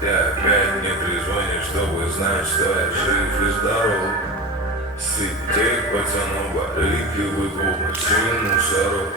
Ты опять мне трезвонишь, чтобы знать, что я жив и здоров. Среди тех пацанов барыкивают в машин мусоров.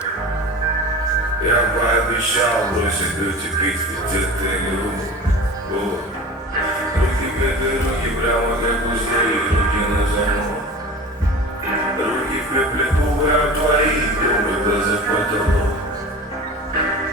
Я пообещал бросить дотик, ведь это любовь. Руки греты, руки прямо как узлы, руки на замок. Руки в пепле, а твои губы, глаза в потолок.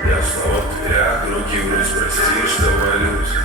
Я снова в дверях, руки врозь, прости, что валюсь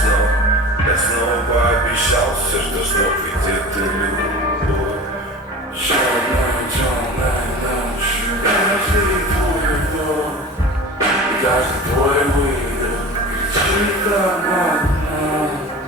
снова. Я снова пообещал все, что смог, ведь это любовь. Черной темной ночью каждый твой вдох и каждый твой выдох кричит там одно.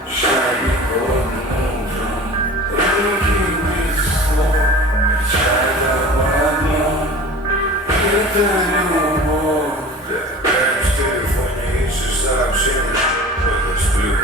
Шаги холодным утром, руки без слов кричат там одно. Это любовь. Ты опять в телефоне ищешь сообщения, пока сплю.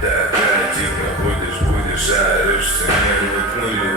Ты опять тихо будешь, орешь, нервы к нулю.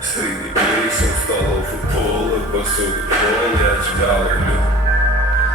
Среди плесен, столов и пола, посуды, пол, я тебя ловлю.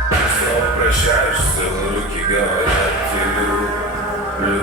Ты снова прощаешься, руки говорят, я люблю.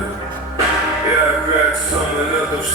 Я опять самолетов в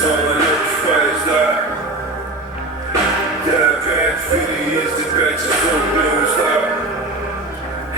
поезда. Ты опять в фильме ездит 5 часов плюс, да.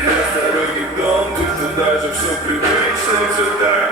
Я с дороги в дом, ты туда же, все привычно, все так.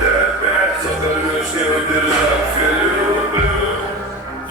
Ты опять оторвешь, не удержав, я люблю.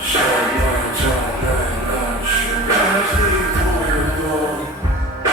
Черной темной ночью каждый твой вдох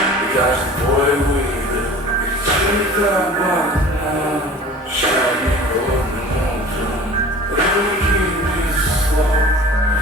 и каждый твой выдох кричит там одно. Шаги холодным утром, руки без слов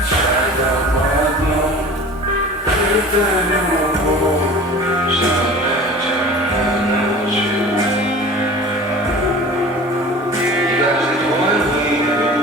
кричат там одно. Это любовь. Черной темной ночью и каждый твой выдох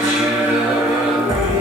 кричит там одно.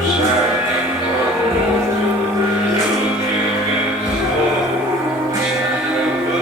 Шаги холодным утром, руки без слов кричат там одно.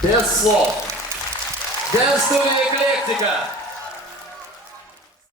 Без слов. Дэнс-студия «Эклектика».